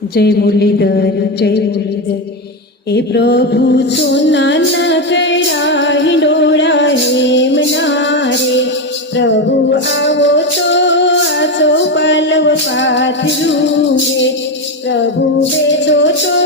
जय मुरलीधर जय मुरलीधर। ए प्रभु सोना न करा हिंडोळा हेमनारे, प्रभु आवो तो आसो पालव पाथरू रे, प्रभु बेसो तो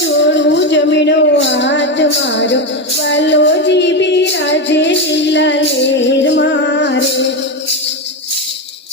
जोड़ू जमीनो हाथ मारो, वालो जी बिराजे લીલા લેર મારે,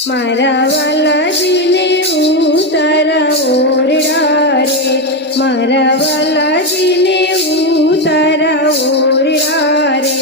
મારા વાલાજીને હું તારા ઓરડા રે, મારા વાલાજીને હું તારા ઓરડા રે,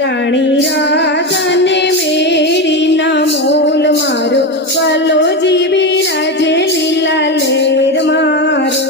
રાણી રાધાને મેરીના મોલ મારો, વાલોજી બિરાજે લીલા લેર મારે,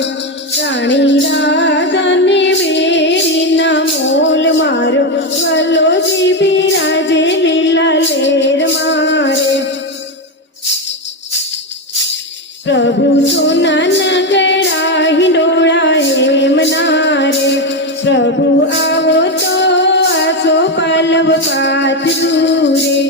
રાણી રાધાને મેરીના મોલ મારો, વાલોજી બિરાજે લીલા લેર મારે। प्रभु सोना न करा हिंडोळा हेमनारे, प्रभु आवो तो आसो पालव पाथरू रे,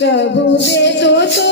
प्रभु बेसो तो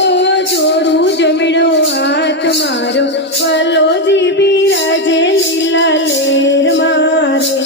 जोड़ू जमीनो हाथ मारो, वालोजी बिराजे લીલા લેર मारे,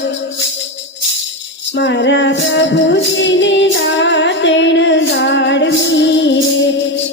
मारा प्रभुजीने दातेण दाड़मी रे,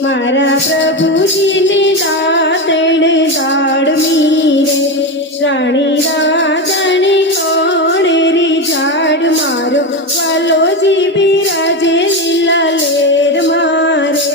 मारा प्रभुजीने दातेण दाड़मी रे, राणी राधाने कोणेरी झाड़ मारो, वालोजी बिराजे લીલા લેર मारे,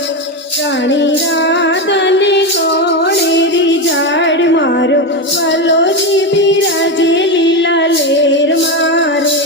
राणी राधाने कोणेरी झाड़ मारो, वालोजी बिराजे લીલા લેર मारे।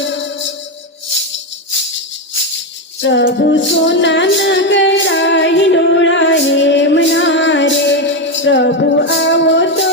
प्रभु सोना न करा हिंडोळा हेमनारे, प्रभु आवो तो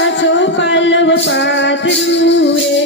आसो पालव पाथरू रे,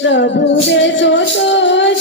प्रभु बेसो तो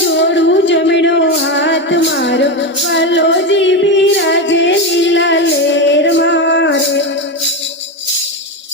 जोड़ू जमीनो हाथ मारो, वालोजी बिराजे લીલા લેર मारे,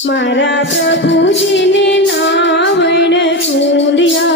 मारा प्रभुजीने नावण सुंदिया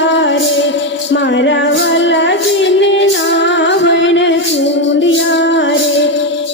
रे, मारा वालाजीने नावण सुंदिया रे,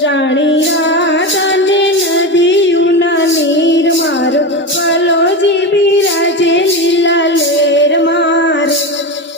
राणी राधाने नदीयुना नीर मारो, वालोजी बिराजे લીલા લેર मारे,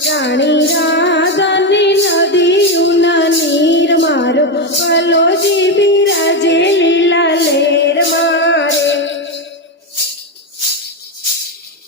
राणी राधाने नदीयुना નીર મારો, વાલોજી બિરાજે લીલા લેર મારે।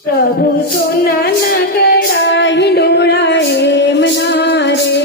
प्रभु सोना न करा हिंडोळा हेमनारे,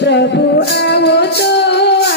प्रभु आवो तो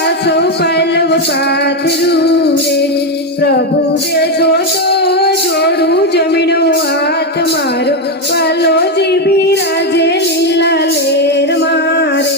आसो पालव पाथरू रे, प्रभु बेसो तो जोड़ू जमीनो हाथ मारो, वालोजी बिराजे લીલા લેર मारे,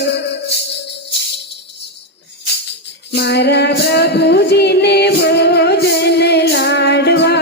मारा प्रभुजीने भोजन लाडवा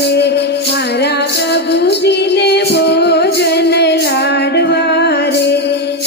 रे, मारा प्रभुजीने भोजन लाडवा रे,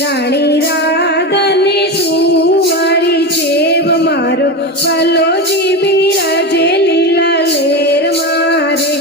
राणी राधाने सुवारी जेव मारो, वालोजी बिराजे લીલા લેર मारे,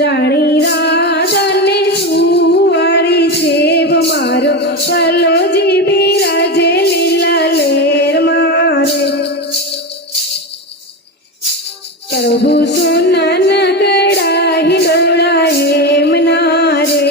राणी राधाने सुवारी जेव मारो, वालोजी बिराजे લીલા લેર मारे। प्रभु सोना न करा हिंडोळा हेमनारे,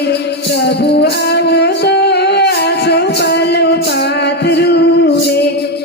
प्रभु आवो तो आसो पालव पाथरू रे,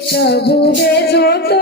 प्रभु बेसो तो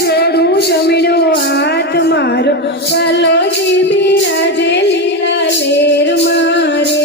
जोड़ू जमीनो हाथ मारो, वालोजी बिराजे લીલા લેર मारे,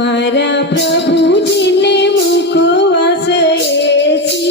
मारा प्रभुजीने मुखवास एसी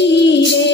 रे,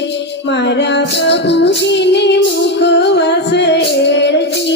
मारा प्रभुजीने मुखवास एळसी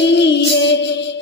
रे,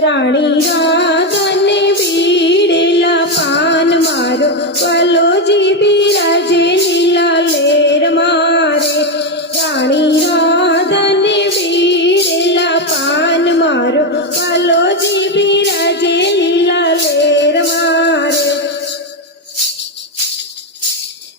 राणी राधाने बीडेला पान मारो, वालोजी बिराजे લીલા લેર मारे, राणी राधाने बीडेला पान मारो, वालोजी बिराजे લીલા લેર मारे।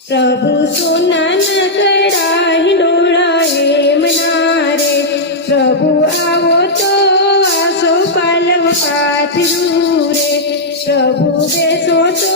प्रभु सोना न करा हिंडोळा हेमनारे, प्रभु आवो तो आसो पालव पाथरू रे, प्रभु बेसो तो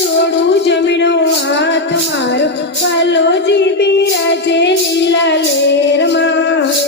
जोड़ू जमीनो हाथ मारो, वालोजी बिराजे લીલા લેર मारे।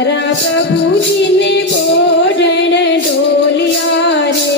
મારા પ્રભુજીને પોઢણ ઢોલિયા રે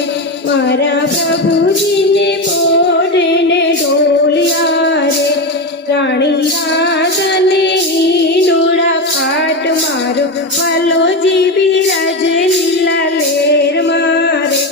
મારા પ્રભુજીને પોઢણ ઢોલિયા રે રાણી રાધાને ઈંડોળા ખાટ મારો વાલોજી બિરાજ લીલા લેર મારે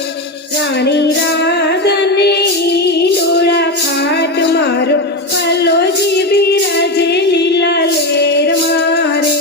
રાણી રાધાને ઈંડોળા ખાટ મારો વાલોજી બિરાજ લીલા લેર મારે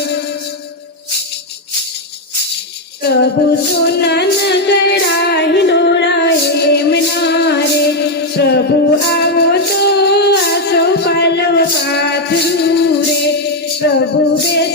પ્રભુ સોનાના ગળા હિંડોળા એમના રે પ્રભુ આવો તો આસો પાલવ પાથરું રે પ્રભુ બે